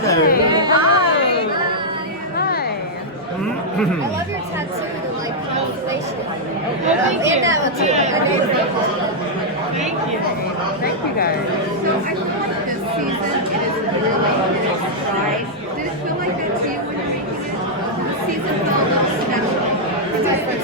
Hi. I love your tattoo, the like constellation. And that one too. Thank you. Thank you guys. So I feel like this season it is really in its stride. Did it feel like that to you when you're making it? The season felt a little special.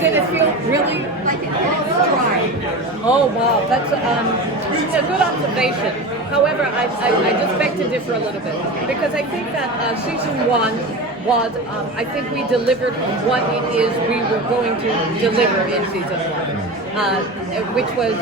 Did it feel really like it hit its stride? Oh wow, that's a good observation. However, I just beg to differ a little bit because I think that season one was I think we delivered what it is we were going to deliver in season one, which was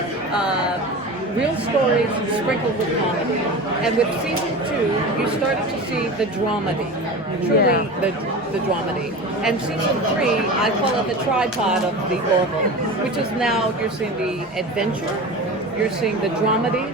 real stories sprinkled with comedy. And with season two, you started to see the dramedy, truly the dramedy. And season three, I call it the tripod of the Orville, which is now you're seeing the adventure, you're seeing the dramedy,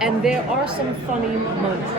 and there are some funny moments.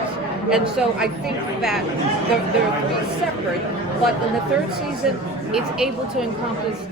And so I think that there are three separate, but in the third season, it's able to encompass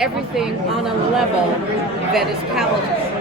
everything on a level that is palatable.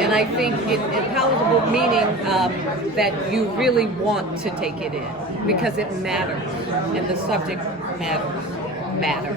And I think it palatable meaning that you really want to take it in because it matters and the subject matter.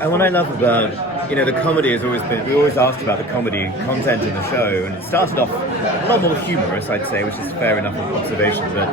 And what I love about, the comedy has always been, we always asked about the comedy content in the show, and it started off a lot more humorous, I'd say, which is fair enough observation, but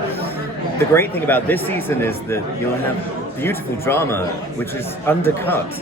the great thing about this season is that you'll have beautiful drama, which is undercut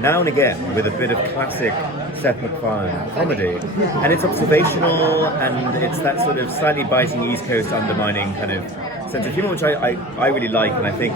now and again with a bit of classic Seth MacFarlane comedy, and it's observational, and it's that sort of slightly biting East Coast undermining kind of sense of humor, which I really like, and I think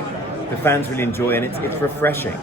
the fans really enjoy, and it's refreshing.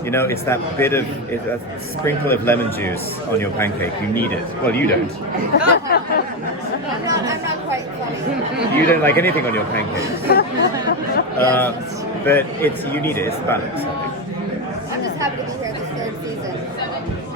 It's that bit of a sprinkle of lemon juice on your pancake. You need it. Well, you don't. I'm not quite funny. You don't like anything on your pancakes. But you need it. It's balance, I think. I'm just happy to be here this third season.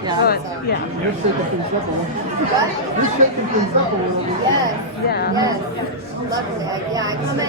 Yeah. You're shaking things up a little. What? You're shaking things up a little. Yes. Luckily, I come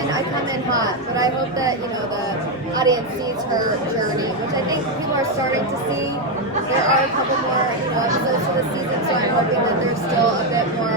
in hot, but I hope that the audience sees her journey, which I think people are starting to see. There are a couple more episodes for the season, so I'm hoping that there's still a bit more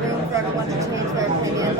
room for everyone to change their opinion.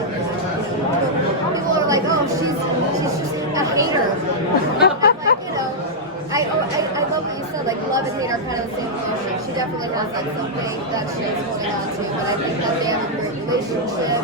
People are like, oh, she's just a hater. I love what you said, like love and hate are kind of the same emotion. She definitely has something that she's holding on to, but I think that they have a great relationship,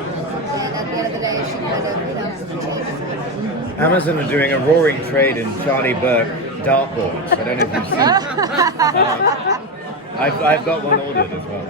and at the end of the day, she kind of, changes. Amazon are doing a roaring trade in Charlie Burke dartboards. I don't know if you've seen I've got one ordered as well.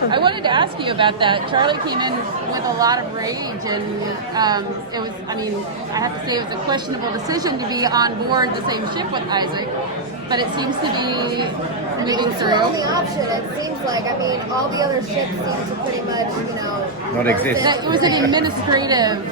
I wanted to ask you about that. Charlie came in with a lot of rage, and it was, I have to say it was a questionable decision to be on board the same ship with Isaac, but it seems to be moving through. It's the only option, it seems like. All the other ships seem to pretty much, not exist. It was an administrative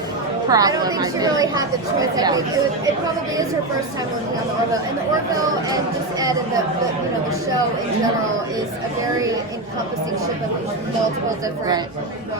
problem. I don't think she really had the choice. I think it probably is her first time working on the Orville. And the Orville and just Ed and the show in general is a very encompassing ship of multiple different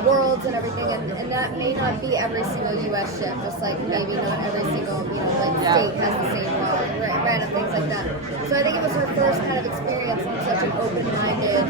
worlds and everything. And that may not be every single U.S. ship, just like maybe not every single state has the same law, random things like that. So I think it was her first kind of experience in such an open-minded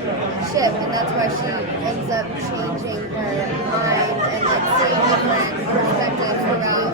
ship, and that's why she ends up changing her mind and seeing different perspectives throughout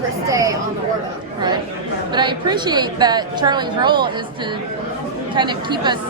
her stay on the Orville. Right. But I appreciate that Charlie's role is to kind of keep us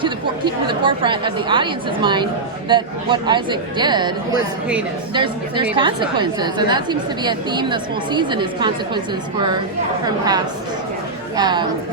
keep to the forefront of the audience's mind that what Isaac did Was heinous. There's consequences, and that seems to be a theme this whole season is consequences from past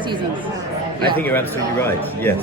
seasons. I think you're absolutely right. Yes.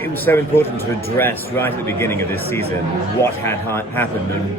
It was so important to address right at the beginning of this season what had happened and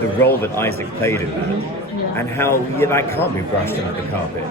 the role that Isaac played in that, and how that can't be brushed under the carpet.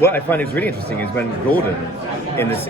What I find is really interesting is when Gordon,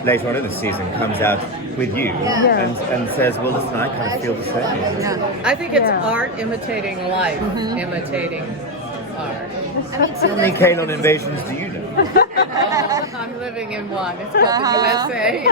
later on in the season, comes out with you and says, "Well, listen, I kind of feel the same." Yeah. I think it's art imitating life, imitating art. How many Kanon invasions do you know? I'm living in one. It's called the USA.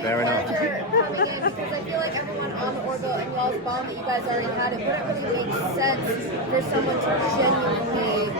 Fair enough. Because I feel like everyone on the Orville and Wells Bond that you guys already had, it wouldn't really make sense for someone to genuinely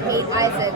hate Isaac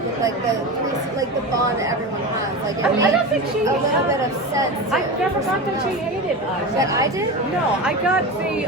with the bond that everyone has. Like it I made don't think she. a little bit of sense. I never got that she hated us. But I did. No, I got the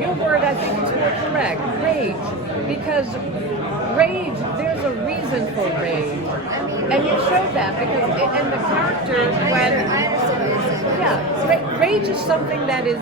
your word. I think is more correct. Rage, because rage. There's a reason for rage, I mean, and you showed that because in the character when I understand what you're saying. yeah, rage is something that is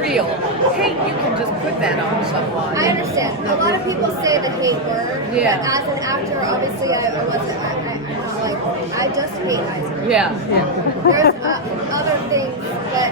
real. Hate, you can just put that on someone. I understand. A lot of people say the hate word. Yeah. But as an actor, obviously, I wasn't. I'm not like I just hate Isaac. Yeah. There's other things, but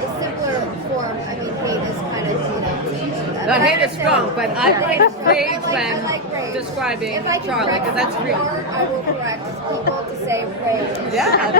the simpler form. I mean, hate is kind of The hate is strong, but I like rage I like when rage. describing If I can Charlie, correct because that's real. more, I will correct people to say rage. Yeah,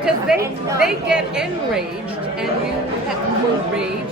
because they get enraged and you were raged.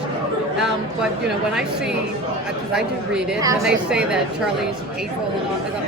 But you know, when I see, because I do read it, and they say that Charlie's hateful and all, I go,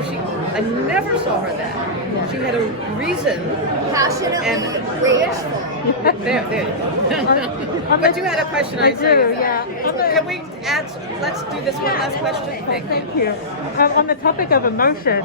no, I never saw her that. She had a reason. Passionately rageful. There you go. But you had a question, I do, yeah. Can we add? Let's do this one last question. Thank you. On the topic of emotions,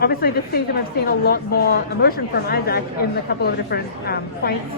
obviously this season we've seen a lot more emotion from Isaac in a couple of different points.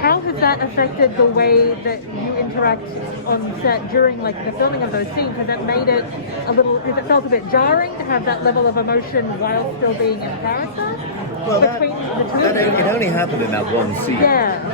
How has that affected the way that you interact on set during like the filming of those scenes? Has that made it a little? Has it felt a bit jarring to have that level of emotion while still being in character? Well, between the two of you? it only happened in that one scene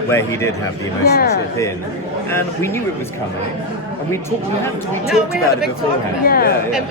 where he did have the emotion Yeah. slip in, and we knew it was coming, and we talked We had about a it big talk beforehand. about it. Yeah.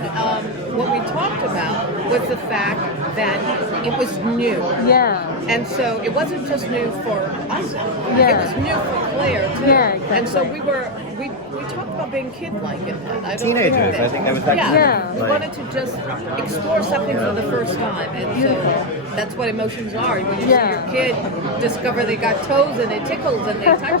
And what we talked about was the fact that it was new. Yeah. And so it wasn't just new for us. Yeah. It was new for Claire too. Yeah, exactly. And so we talked about being kid-like in that. I don't Teenagers, think I think there was that kind Yeah. of, We like- wanted to just explore something for the first time, and so that's what emotions are. When you see your kid discover they got toes and it tickles and they touch,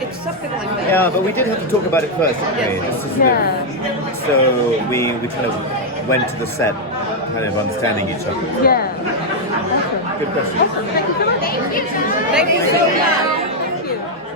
it's something like that. Yeah, but we did have to talk about it first, didn't we? Yes. Just to sort Yeah. of, so we kind of went to the set kind of understanding each other. Yeah. Awesome. Good question. Awesome. Thank you so much. Thank you so much.